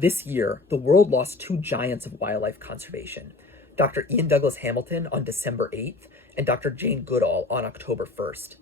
This year, the world lost two giants of wildlife conservation, Dr. Ian Douglas Hamilton on December 8th and Dr. Jane Goodall on October 1st.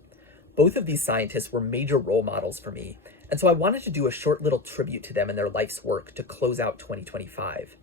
Both of these scientists were major role models for me, and so I wanted to do a short little tribute to them and their life's work to close out 2025.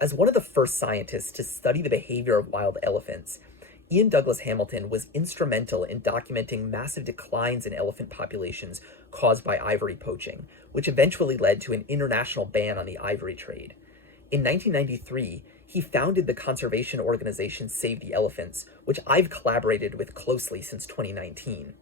As one of the first scientists to study the behavior of wild elephants, Ian Douglas Hamilton was instrumental in documenting massive declines in elephant populations caused by ivory poaching, which eventually led to an international ban on the ivory trade. In 1993, he founded the conservation organization Save the Elephants, which I've collaborated with closely since 2019.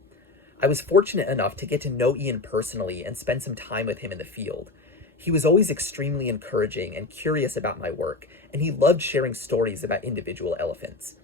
I was fortunate enough to get to know Ian personally and spend some time with him in the field. He was always extremely encouraging and curious about my work, and he loved sharing stories about individual elephants.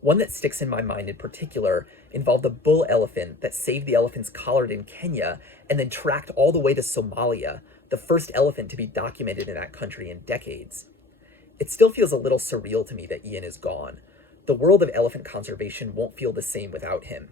One that sticks in my mind in particular involved a bull elephant that saved the elephants collared in Kenya and then tracked all the way to Somalia, the first elephant to be documented in that country in decades. It still feels a little surreal to me that Ian is gone. The world of elephant conservation won't feel the same without him,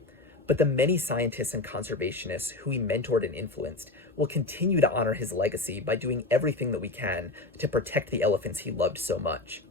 but the many scientists and conservationists who he mentored and influenced will continue to honor his legacy by doing everything that we can to protect the elephants he loved so much.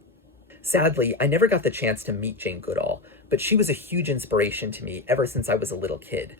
Sadly, I never got the chance to meet Jane Goodall, but she was a huge inspiration to me ever since I was a little kid.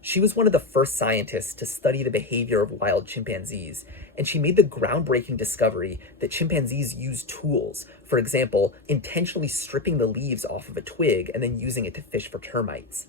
She was one of the first scientists to study the behavior of wild chimpanzees, and she made the groundbreaking discovery that chimpanzees use tools, for example, intentionally stripping the leaves off of a twig and then using it to fish for termites.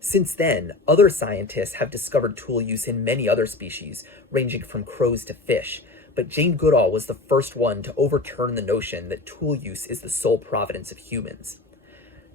Since then, other scientists have discovered tool use in many other species, ranging from crows to fish, but Jane Goodall was the first one to overturn the notion that tool use is the sole providence of humans.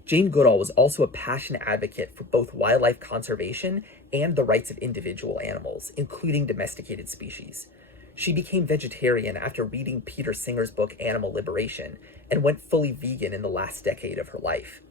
Jane Goodall was also a passionate advocate for both wildlife conservation and the rights of individual animals, including domesticated species. She became vegetarian after reading Peter Singer's book Animal Liberation and went fully vegan in the last decade of her life.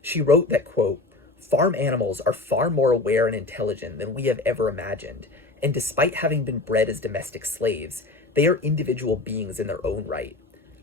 She wrote that, quote, "Farm animals are far more aware and intelligent than we have ever imagined, and despite having been bred as domestic slaves, they are individual beings in their own right.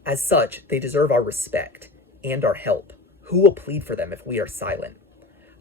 As such, they deserve our respect and our help. Who will plead for them if we are silent?"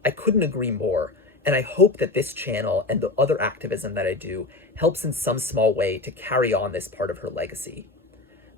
I couldn't agree more, and I hope that this channel and the other activism that I do helps in some small way to carry on this part of her legacy.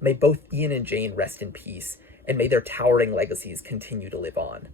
May both Ian and Jane rest in peace, and may their towering legacies continue to live on.